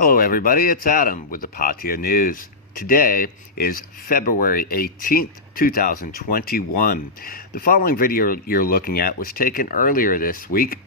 Hello everybody, it's Adam with the Pattaya News. Today is February 18th, 2021. The following video you're looking at was taken earlier this week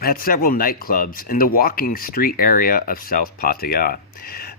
at several nightclubs in the walking street area of South Pattaya.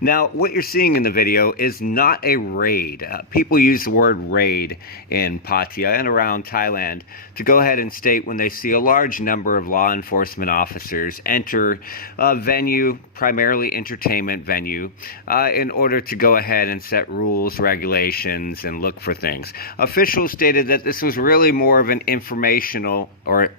Now, what you're seeing in the video is not a raid. People use the word raid in Pattaya and around Thailand to go ahead and state when they see a large number of law enforcement officers enter a venue, primarily entertainment venue, in order to go ahead and set rules, regulations, and look for things. Officials stated that this was really more of an informational or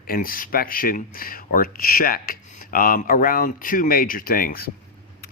inspection or check around two major things.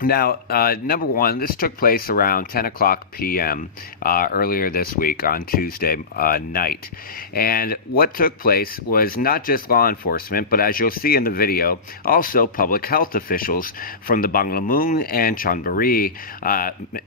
Now, number one, this took place around 10 o'clock p.m. Earlier this week on Tuesday night. And what took place was not just law enforcement, but as you'll see in the video, also public health officials from the Banglamung and Chonburi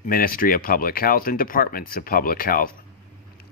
Ministry of Public Health and Departments of Public Health.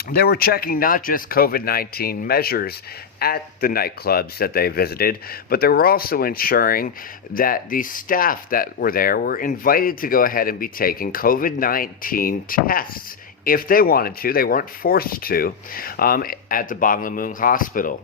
They were checking not just COVID-19 measures at the nightclubs that they visited, but they were also ensuring that the staff that were there were invited to go ahead and be taking COVID-19 tests if they wanted to. They weren't forced to at the Banglamung Hospital.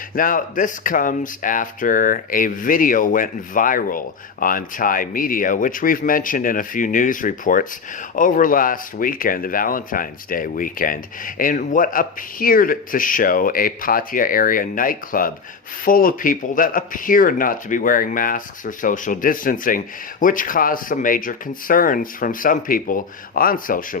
Now, this comes after a video went viral on Thai media, which we've mentioned in a few news reports over last weekend, the Valentine's Day weekend, in what appeared to show a Pattaya area nightclub full of people that appeared not to be wearing masks or social distancing, which caused some major concerns from some people on social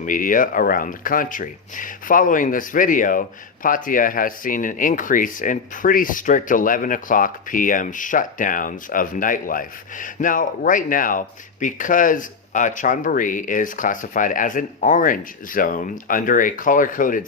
media around the country. Following this video, Pattaya has seen an increase in pretty strict 11 o'clock p.m. shutdowns of nightlife. Now, right now, because Chonburi is classified as an orange zone under a color-coded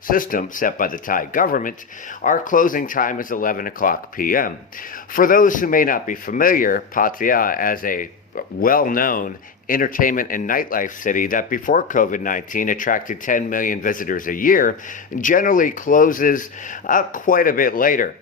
system set by the Thai government, our closing time is 11 o'clock p.m. For those who may not be familiar, Pattaya, as a well-known entertainment and nightlife city that before COVID-19 attracted 10 million visitors a year, generally closes quite a bit later.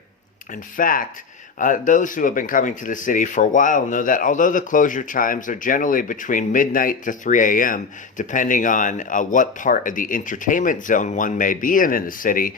In fact, those who have been coming to the city for a while know that although the closure times are generally between midnight to 3 a.m., depending on what part of the entertainment zone one may be in the city,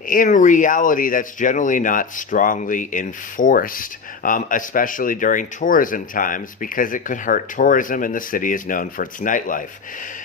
in reality that's generally not strongly enforced, especially during tourism times, because it could hurt tourism, and the city is known for its nightlife.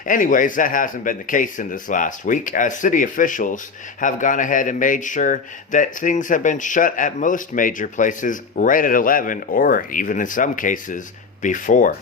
Anyways, that hasn't been the case in this last week, as city officials have gone ahead and made sure that things have been shut at most major places right at 11, or even in some cases before.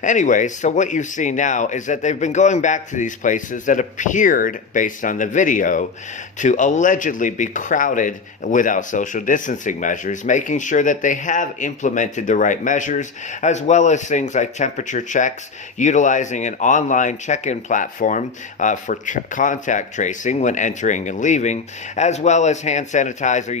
Anyways, so what you see now is that they've been going back to these places that appeared, based on the video, to allegedly be crowded without social distancing measures, making sure that they have implemented the right measures, as well as things like temperature checks, utilizing an online check-in platform for contact tracing when entering and leaving, as well as hand sanitizer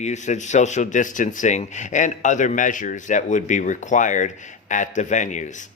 usage, social distancing, and other measures that would be required at the venues.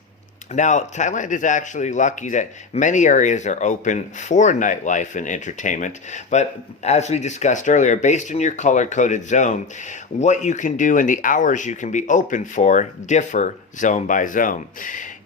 Now, Thailand is actually lucky that many areas are open for nightlife and entertainment, but as we discussed earlier, based on your color-coded zone, what you can do and the hours you can be open for differ zone by zone.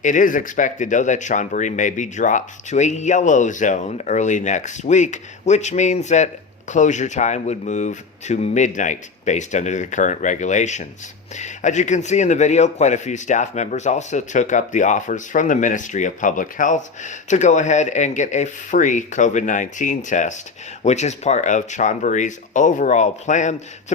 It is expected, though, that Chonburi may be dropped to a yellow zone early next week, which means that closure time would move to midnight based under the current regulations. As you can see in the video, quite a few staff members also took up the offers from the Ministry of Public Health to go ahead and get a free COVID-19 test, which is part of Chonburi's overall plan to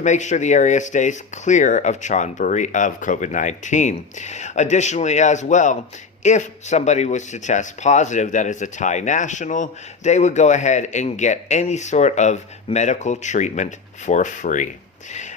make sure the area stays clear of Chonburi of COVID-19. Additionally, as well, if somebody was to test positive that is a Thai national, they would go ahead and get any sort of medical treatment for free.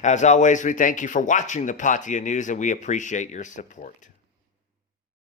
As always, we thank you for watching the Pattaya News, and we appreciate your support.